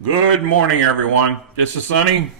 Good morning, everyone. This is Sonny.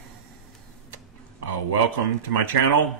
Welcome to my channel.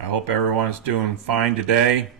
I hope everyone's doing fine today.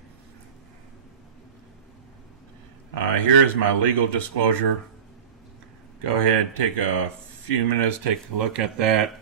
Here's my legal disclosure. Go ahead, take a few minutes, take a look at that.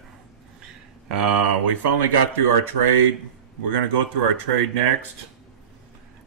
We finally got through our trade. We're going to go through our trade next,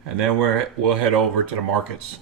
and then we'll head over to the markets.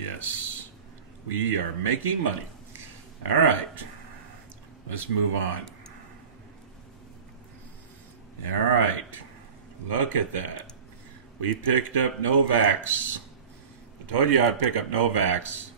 Yes, we are making money. All right, let's move on. All right, look at that. We picked up Novax. I told you I'd pick up Novax.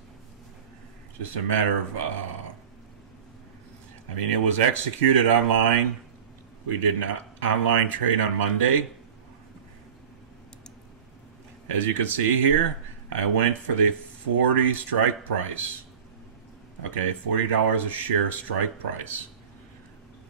Just a matter of, it was executed online. We did an online trade on Monday. As you can see here, I went for the 40 strike price. Okay, $40 a share strike price.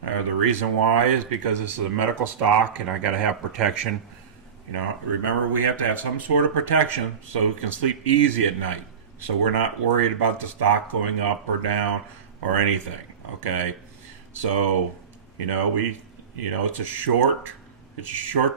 The reason why is because this is a medical stock and I got to have protection. You know, remember, we have to have some sort of protection so we can sleep easy at night. So we're not worried about the stock going up or down or anything. Okay, so it's a short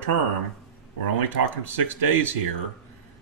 term. We're only talking 6 days here.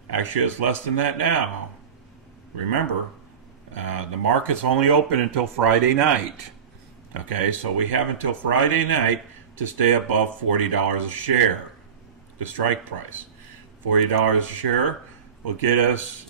Actually, it's less than that now. Remember, the market's only open until Friday night. Okay, so we have until Friday night to stay above $40 a share, the strike price. $40 a share will get us,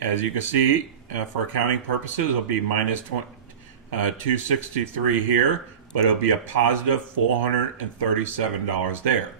as you can see, for accounting purposes, it'll be minus 263 here, but it'll be a positive $437 there,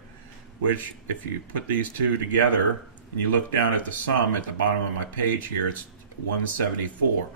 which, if you put these two together and you look down at the sum at the bottom of my page here, it's 174.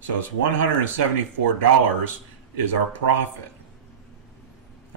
So it's $174 is our profit.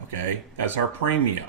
Okay, that's our premium,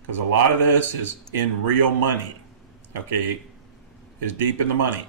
because a lot of this is in real money. Okay, is deep in the money.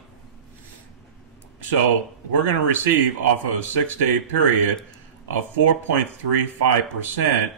So we're going to receive off of a 6-day period of 4.35%,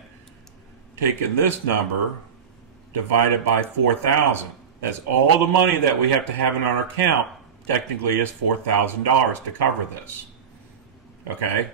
taking this number divided by 4,000. That's all the money that we have to have in our account. Technically is $4,000 to cover this. Okay?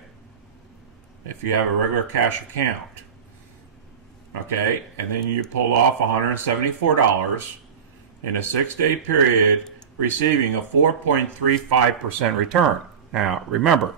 If you have a regular cash account. Okay? And then you pull off $174 in a 6-day period, receiving a 4.35% return. Now, remember,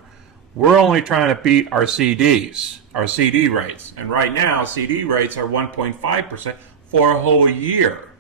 we're only trying to beat our CDs, our CD rates. And right now, CD rates are 1.5% for a whole year.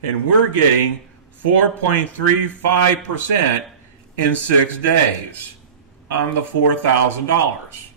And we're getting 4.35% in 6 days on the $4,000.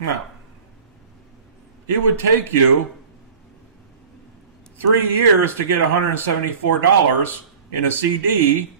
Now, it would take you 3 years to get $174 in a CD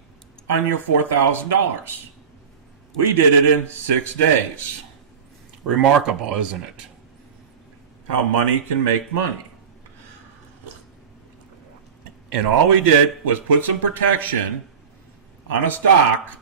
on your $4,000. We did it in 6 days. Remarkable, isn't it? How money can make money. And all we did was put some protection on a stock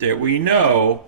that we know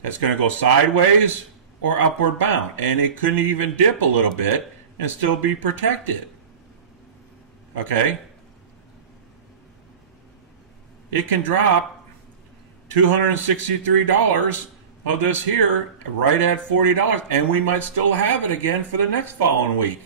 that's going to go sideways or upward bound. And it couldn't even dip a little bit and still be protected. Okay? It can drop $263 of this here right at $40, and we might still have it again for the next following week.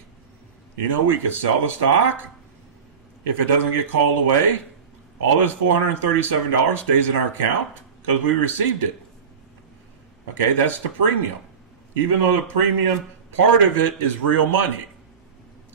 You know, we could sell the stock. If it doesn't get called away, all this $437 stays in our account because we received it. Okay, that's the premium. Even though the premium part of it is real money.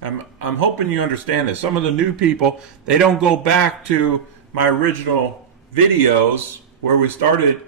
I'm hoping you understand this. Some of the new people, they don't go back to my original videos where we started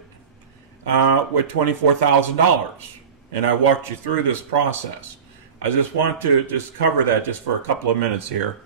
with $24,000. And I walked you through this process. I just want to just cover that just for a couple of minutes here.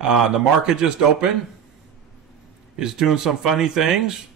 The market just opened, is doing some funny things,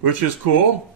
which is cool.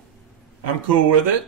I'm cool with it.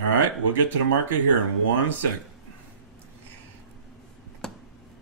All right, we'll get to the market here in 1 second.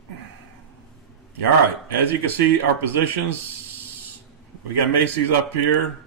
All right, as you can see, our positions, we got Macy's up here,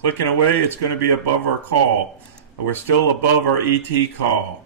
clicking away. It's going to be above our call. We're still above our ET call.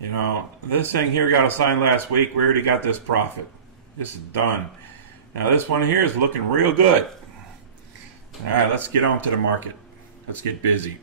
You know, this thing here got assigned last week. We already got this profit. This is done. Now this one here is looking real good. All right, let's get on to the market. Let's get busy.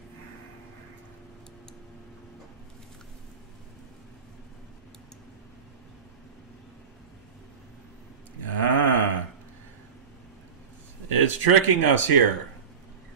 It's tricking us here.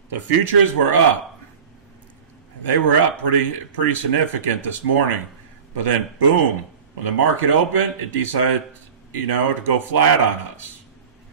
The futures were up. They were up pretty significant this morning. But then, boom, when the market opened, it decided, to go flat on us.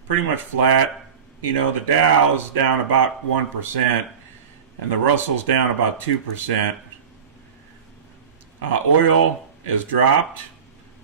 Pretty much flat. The Dow is down about 1%, and the Russell's down about 2%. Oil is dropped,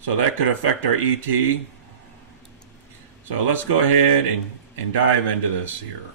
so that could affect our ET. So let's go ahead and dive into this here.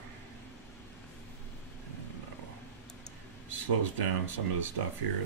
Slows down some of the stuff here.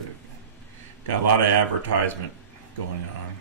Got a lot of advertisement going on.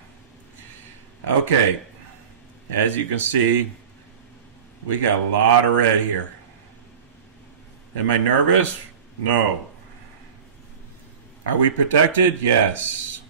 Okay, as you can see, we got a lot of red here. Am I nervous? No. Are we protected? Yes.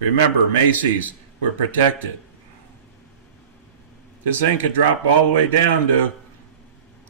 Remember, Macy's, we're protected. This thing could drop all the way down to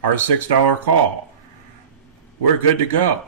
our $6 call. We're good to go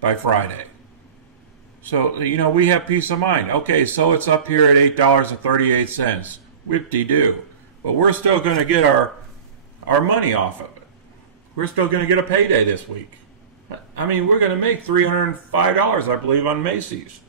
by Friday. So, we have peace of mind. Okay, so it's up here at $8.38. Whip-de-doo. But we're still going to get our money off of it. We're still going to get a payday this week. I mean, we're going to make $305, I believe, on Macy's.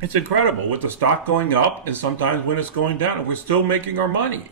It's incredible with the stock going up and sometimes when it's going down, we're still making our money.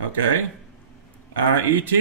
Okay. ET,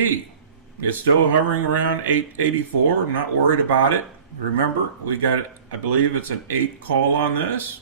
it's still hovering around 884. I'm not worried about it. Remember, we got, I believe it's an 8 call on this.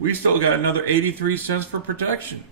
We still got another 83 cents for protection.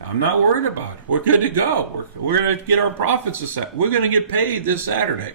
I'm not worried about it. We're good to go. We're going to get our profits this Saturday. We're going to get paid this Saturday.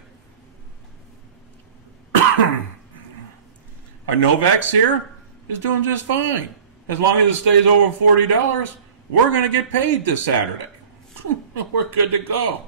Our Novax here is doing just fine. As long as it stays over $40, we're going to get paid this Saturday. We're good to go.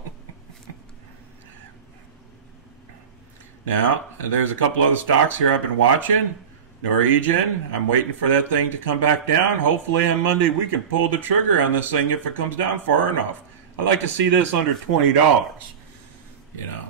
Now, there's a couple other stocks here I've been watching. Norwegian, I'm waiting for that thing to come back down. Hopefully on Monday we can pull the trigger on this thing if it comes down far enough. I'd like to see this under $20.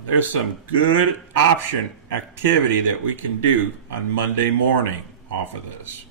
There's some good option activity that we can do on Monday morning off of this.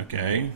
Okay.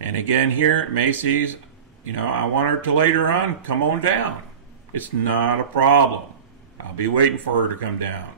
And again here at Macy's, I want her to later on come on down. It's not a problem. I'll be waiting for her to come down.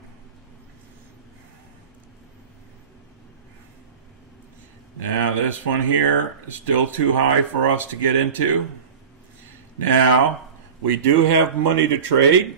Now this one here is still too high for us to get into. Now we do have money to trade,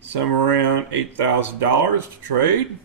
somewhere around $8,000 to trade.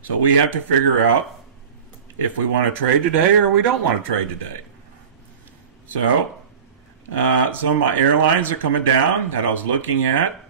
So we have to figure out if we want to trade today or we don't want to trade today. So some of my airlines are coming down that I was looking at.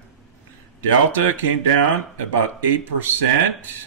Delta came down about 8%.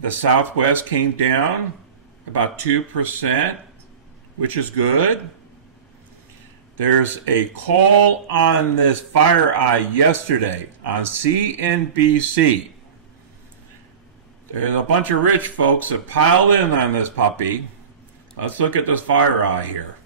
The Southwest came down about 2%, which is good. There's a call on this FEYE yesterday on CNBC. There's a bunch of rich folks that piled in on this puppy. Let's look at this FEYE here.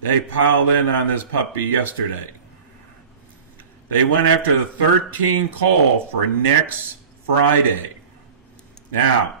They piled in on this puppy yesterday. They went after the 13 call for next Friday. Now,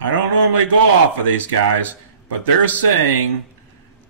I don't normally go off of these guys, but they're saying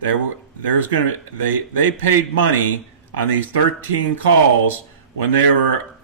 they paid money on these 13 calls when they were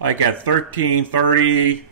like at 13.30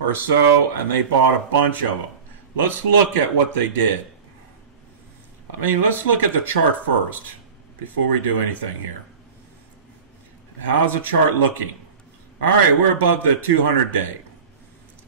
or so, and they bought a bunch of them. Let's look at what they did. Let's look at the chart first before we do anything here. How's the chart looking? All right, we're above the 200-day.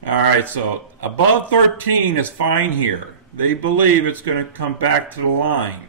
All right, so above 13 is fine here. They believe it's going to come back to the line.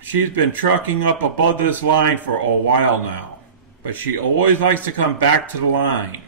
She's been trucking up above this line for a while now, but she always likes to come back to the line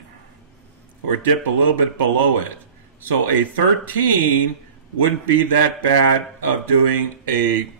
or dip a little bit below it. So a 13 wouldn't be that bad of doing a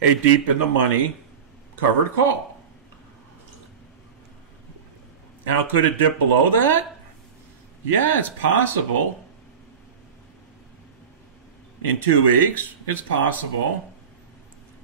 deep in the money covered call. Now, could it dip below that? Yeah, it's possible. In 2 weeks, it's possible.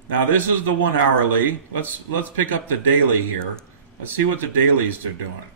Now, this is the 1 hourly. Let's pick up the daily here. Let's see what the dailies are doing.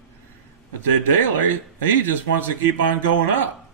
But the daily, he just wants to keep on going up.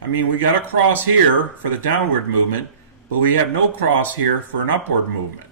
I mean, we got a cross here for the downward movement, but we have no cross here for an upward movement.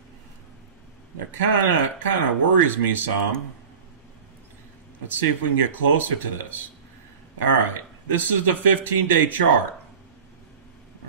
That kind of worries me some. Let's see if we can get closer to this. All right, this is the 15-day chart.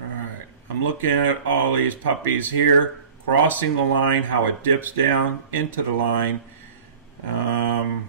All right, I'm looking at all these puppies here, crossing the line, how it dips down into the line. The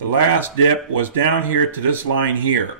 last dip was down here to this line here.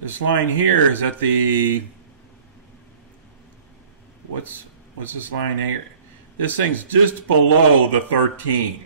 This line here is at the, what's this line here? This thing's just below the 13.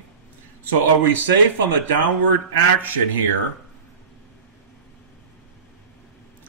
So are we safe on the downward action here?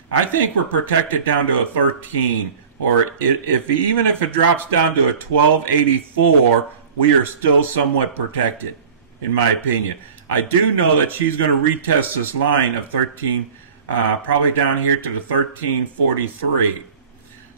I think we're protected down to a 13, or even if it drops down to a 1284, we are still somewhat protected, in my opinion. I do know that she's going to retest this line of 13, probably down here to the 1343.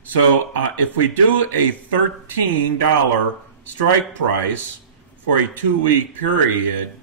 So if we do a $13 strike price for a 2-week period,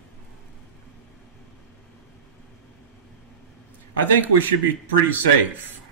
I think we should be pretty safe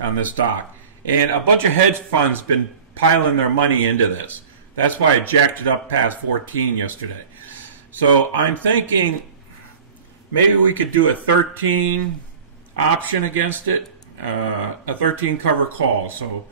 on this stock. And a bunch of hedge funds been piling their money into this. That's why I jacked it up past 14 yesterday. So I'm thinking maybe we could do a 13 option against it, a 13 cover call. So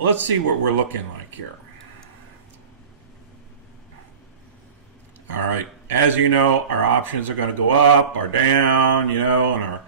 let's see what we're looking like here. All right, as you know, our options are going to go up or down, you know, and our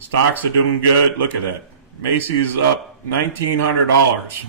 stocks are doing good. Look at that. Macy's up $1,900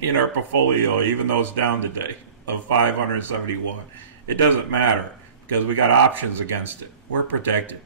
in our portfolio, even though it's down today, of $571. It doesn't matter because we got options against it. We're protected.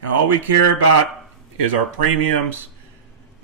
And all we care about is our premiums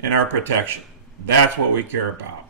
and our protection. That's what we care about.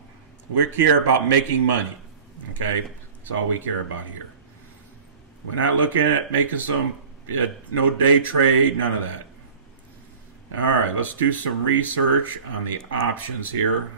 We care about making money. Okay? That's all we care about here. We're not looking at making some, no day trade, none of that. All right, let's do some research on the options here.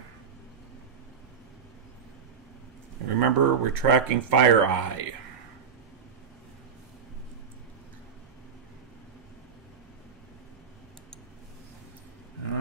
And remember, we're tracking FEYE.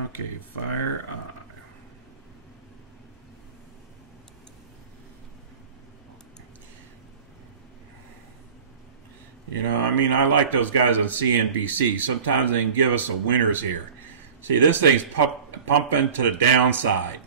Okay, FEYE. You know, I mean, I like those guys on CNBC. Sometimes they can give us some winners here. See, this thing's pumping to the downside.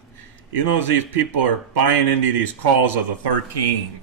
Even though these people are buying into these calls of the 13.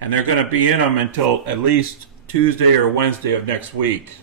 And they're going to be in them until at least Tuesday or Wednesday of next week.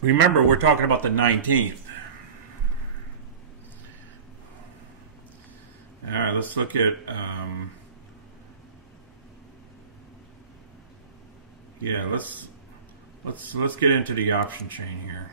Remember, we're talking about the 19th. All right, let's look at... yeah, let's get into the option chain here.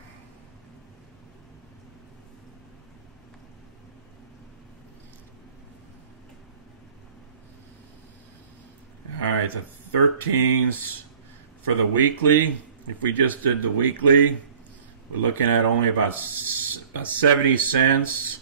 All right, the 13s for the weekly. If we just did the weekly, we're looking at only about 70 cents.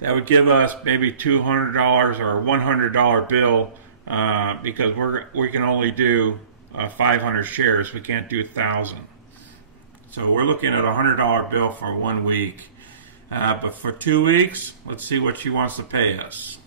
That would give us maybe $200 or a $100 bill. Because we can only do 500 shares. We can't do 1,000. So we're looking at a $100 bill for 1 week. But for 2 weeks, let's see what she wants to pay us.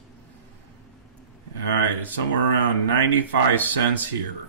All right, it's somewhere around 95 cents here.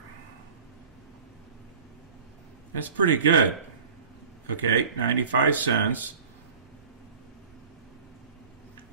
That's pretty good. Okay, 95 cents.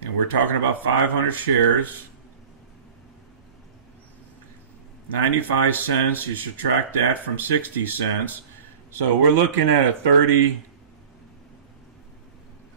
And we're talking about 500 shares. 95 cents, you subtract that from 60 cents. So we're looking at a 30,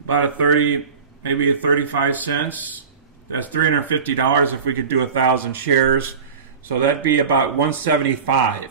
about a 30, maybe a 35 cents. That's $350 if we could do 1,000 shares. So that'd be about $175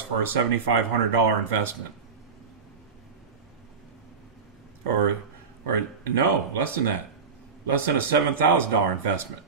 for a $7,500 investment. Or or no, less than that, less than a $7,000 investment.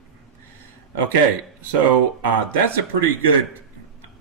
Okay, so that's a pretty good,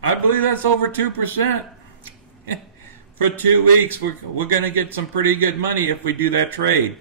I believe that's over 2%. For 2 weeks, we're going to get some pretty good money if we do that trade.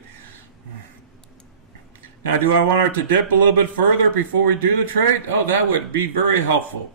Now, do I want it to dip a little bit further before we do the trade? Oh, that would be very helpful.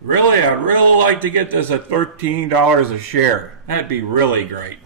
Really, I'd really like to get this at $13 a share. That'd be really great.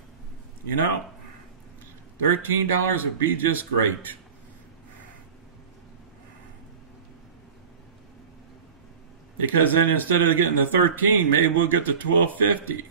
You know, $13 would be just great. Because then instead of getting the 13, maybe we'll get the 12.50.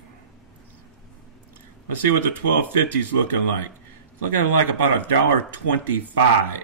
Let's see what the 12.50 is looking like. It's looking like about $1.25.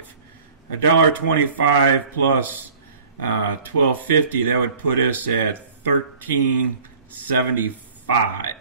$1.25 plus 12.50, that would put us at $13.75.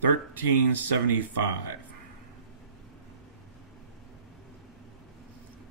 $13.75.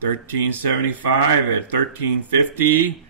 $13.75 at $13.50.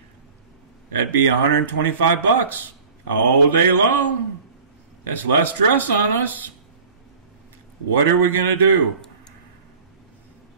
That'd be $125 all day long. That's less stress on us. What are we going to do?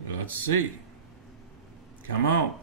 Let's see. Come on.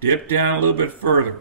Dip down a little bit further.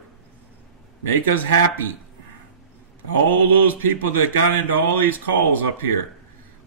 Make us happy. All those people that got into all these calls up here.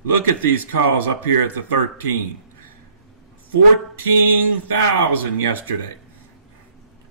Look at these calls up here at the 13. 14,000 yesterday.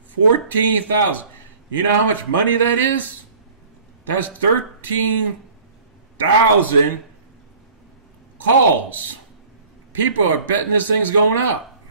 14,000. You know how much money that is? That's 13,000 calls. People are betting this thing's going up.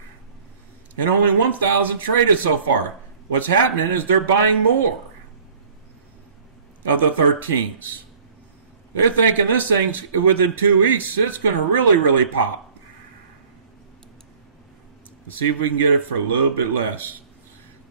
And only 1,000 traded so far. What's happening is they're buying more of the 13s. They're thinking this thing's, within 2 weeks, it's going to really, really pop. Let's see if we can get it for a little bit less.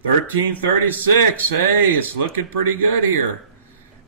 1336. Hey, it's looking pretty good here.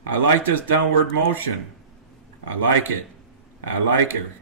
I like this downward motion. I like it. I like her.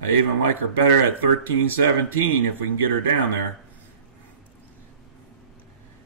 I even like her better at 1317 if we can get her down there.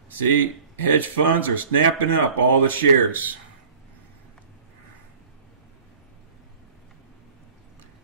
See, hedge funds are snapping up all the shares.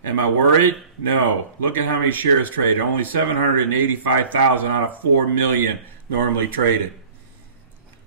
Am I worried? No. Look at how many shares traded. Only 785,000 out of 4 million normally traded.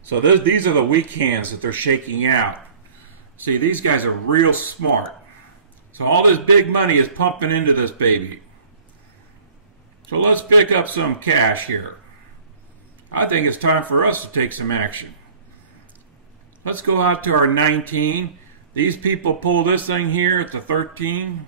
So these are the weak hands that they're shaking out. See, these guys are real smart. So all this big money is pumping into this baby. So let's pick up some cash here. I think it's time for us to take some action. Let's go out to our 19. These people pull this thing here at the 13.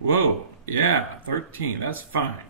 Whoa, yeah, 13, that's fine.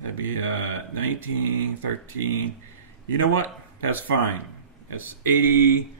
That'd be 19, 13. You know what? That's fine. That's 80,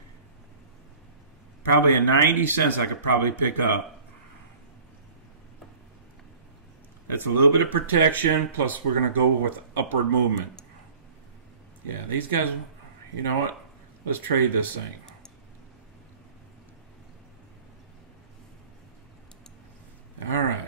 probably a 90 cents I could probably pick up. That's a little bit of protection, plus we're going to go with upward movement. Yeah, these guys, you know what? Let's trade this thing. All right.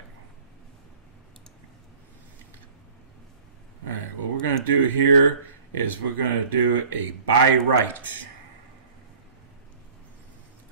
All right, what we're going to do here is we're going to do a buy right.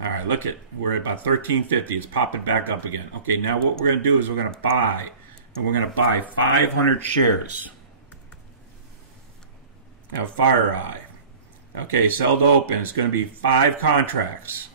All right, look at, we're at about 1350. It's popping back up again. Okay, now what we're going to do is we're going to buy, and we're going to buy 500 shares. Now, FEYE. Okay, sell to open. It's going to be 5 contracts.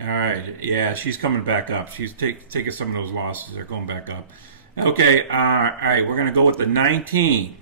All right, yeah, she's coming back up. She's taking some of those losses. They're going back up. Okay, all right, we're going to go with the 19.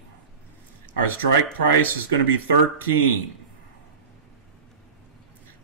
Our strike price is going to be 13.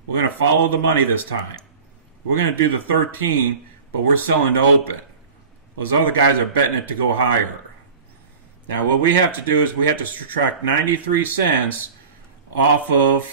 We're going to follow the money this time. We're going to do the 13, but we're selling to open. Those other guys are betting it to go higher. Now, what we have to do is we have to subtract 93 cents off of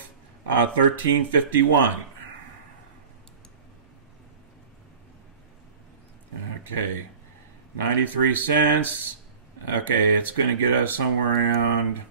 1351. Okay, 93 cents. Okay, it's going to get us somewhere around.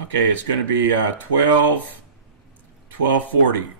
Okay, it's going to be 12.40.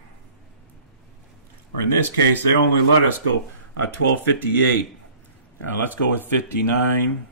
Or in this case, they only let us go 12.58. Now let's go with 59.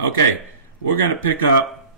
Okay, we're going to pick up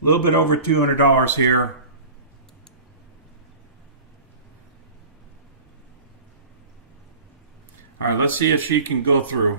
a little bit over $200 here. All right, let's see if she can go through.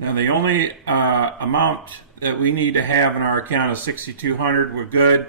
Now the only amount that we need to have in our account is $6,200. We're good.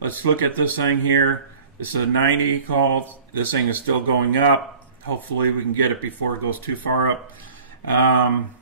Let's look at this thing here. This is a 90 call. This thing is still going up. Hopefully we can get it before it goes too far up. And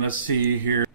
let's see here.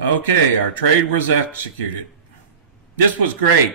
Okay, our trade was executed. This was great.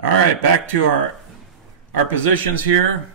All right, back to our positions here.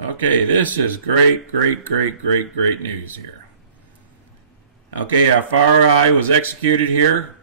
Okay, this is great news here. Okay, our FEYE was executed here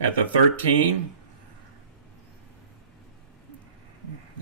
at the 13.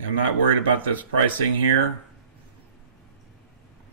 I'm not worried about this pricing here.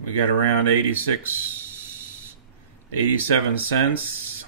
We got around 87 cents.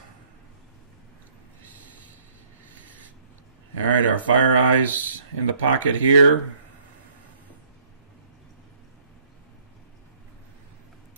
All right, our FEYE's in the pocket here.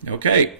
Okay,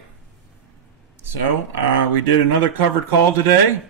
so we did another covered call today.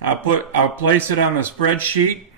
I'll place it on the spreadsheet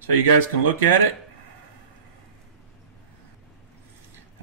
so you guys can look at it.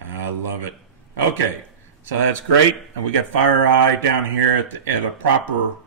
I love it. Okay, so that's great, and we got FEYE down here at a proper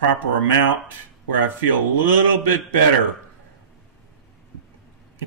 amount where I feel a little bit better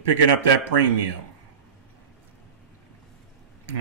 picking up that premium.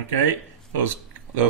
Okay, those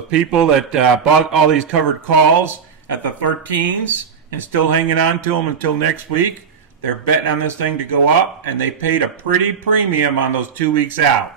people that bought all these covered calls at the 13s and still hanging on to them until next week, they're betting on this thing to go up, and they paid a pretty premium on those 2 weeks out.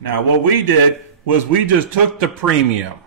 Now what we did was we just took the premium.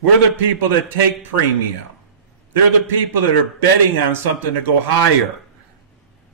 We're the people that take premium. They're the people that are betting on something to go higher.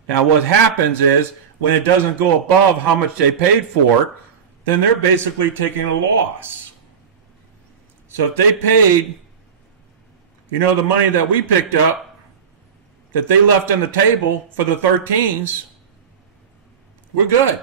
Now what happens is when it doesn't go above how much they paid for it, then they're basically taking a loss. So if they paid, you know, the money that we picked up, that they left on the table for the 13s, we're good.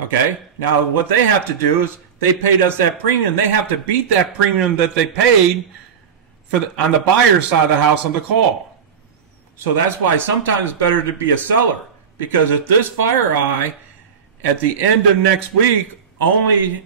Okay? Now what they have to do is they paid us that premium. They have to beat that premium that they paid on the buyer side of the house on the call. So that's why sometimes it's better to be a seller, because if this FEYE at the end of next week only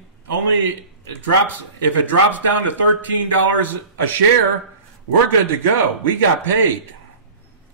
drops, if it drops down to $13 a share, we're good to go. We got paid,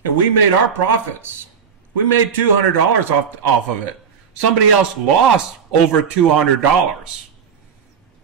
and we made our profits. We made $200 off of it. Somebody else lost over $200,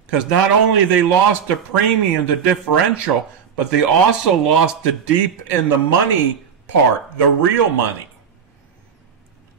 because not only they lost the premium, the differential, but they also lost the deep in the money part, the real money.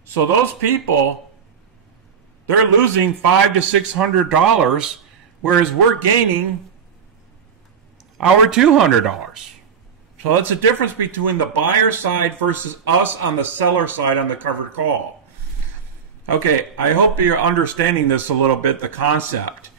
So those people, they're losing $500 to $600, whereas we're gaining our $200. So that's the difference between the buyer side versus us on the seller side on the covered call. Okay, I hope you're understanding this a little bit, the concept.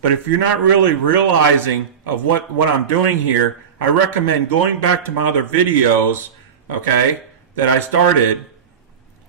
But if you're not really realizing of what I'm doing here, I recommend going back to my other videos, okay, that I started.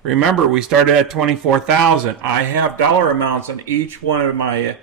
Remember, we started at 24,000. I have dollar amounts on each one of my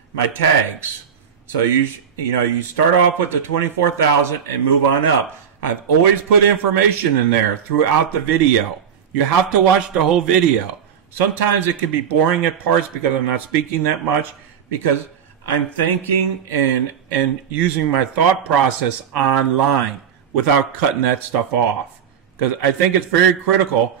tags. So you start off with the 24,000 and move on up. I've always put information in there throughout the video. You have to watch the whole video. Sometimes it can be boring at parts because I'm not speaking that much, because I'm thinking and using my thought process online without cutting that stuff off. Because I think it's very critical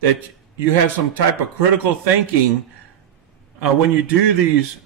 that you have some type of critical thinking when you do these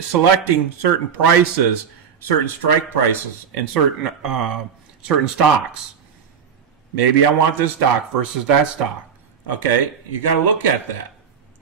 selecting certain prices, certain strike prices, and certain stocks. Maybe I want this stock versus that stock. Okay, you got to look at that.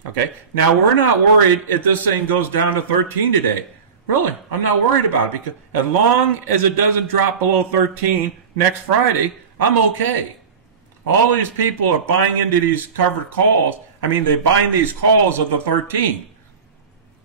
Okay, now we're not worried if this thing goes down to 13 today. Really, I'm not worried about it, because as long as it doesn't drop below 13 next Friday, I'm okay. All these people are buying into these covered calls. I mean, they're buying these calls of the 13.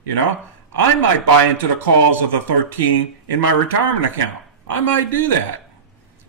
You know, I might buy into the calls of the 13 in my retirement account. I might do that.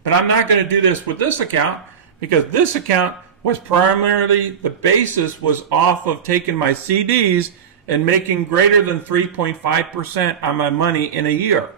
But I'm not going to do this with this account, because this account was primarily, the basis was off of taking my CDs and making greater than 3.5% on my money in a year.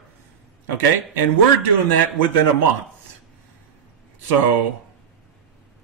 Okay? And we're doing that within a month. So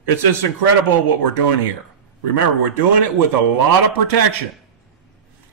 it's just incredible what we're doing here. Remember, we're doing it with a lot of protection.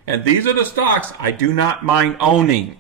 And these are the stocks I do not mind owning.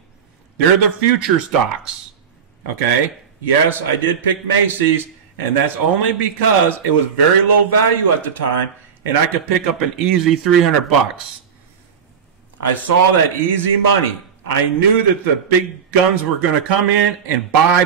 They're the future stocks. Okay? Yes, I did pick Macy's, and that's only because it was very low value at the time, and I could pick up an easy 300 bucks. I saw that easy money. I knew that the big guns were going to come in and buy.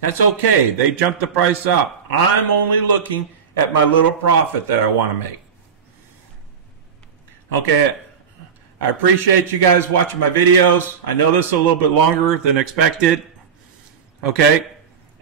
That's okay. They jumped the price up. I'm only looking at my little profit that I want to make. Okay, I appreciate you guys watching my videos. I know this is a little bit longer than expected. Okay,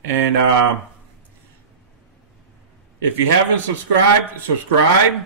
and if you haven't subscribed, subscribe.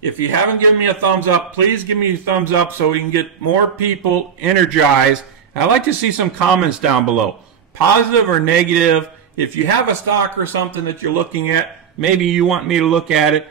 If you haven't given me a thumbs up, please give me a thumbs up so we can get more people energized. I'd like to see some comments down below, positive or negative. If you have a stock or something that you're looking at, maybe you want me to look at it,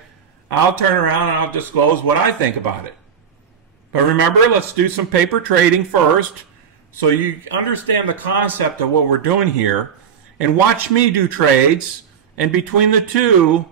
I'll turn around and I'll disclose what I think about it. But remember, let's do some paper trading first so you understand the concept of what we're doing here, and watch me do trades, and between the two,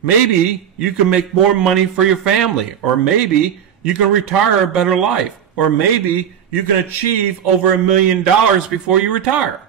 maybe you can make more money for your family, or maybe you can retire a better life, or maybe you can achieve over $1 million before you retire.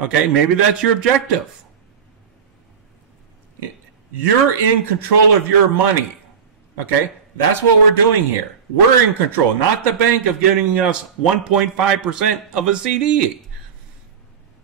Okay, maybe that's your objective. You're in control of your money. Okay, that's what we're doing here. We're in control, not the bank of giving us 1.5% of a CD.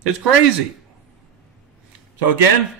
It's crazy. So again,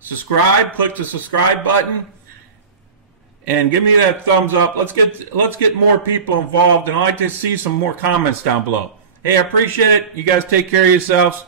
subscribe, click the subscribe button, and give me that thumbs up. Let's get more people involved, and I'd like to see some more comments down below. Hey, I appreciate it. You guys take care of yourselves.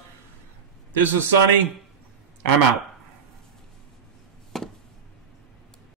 This is Sonny. I'm out.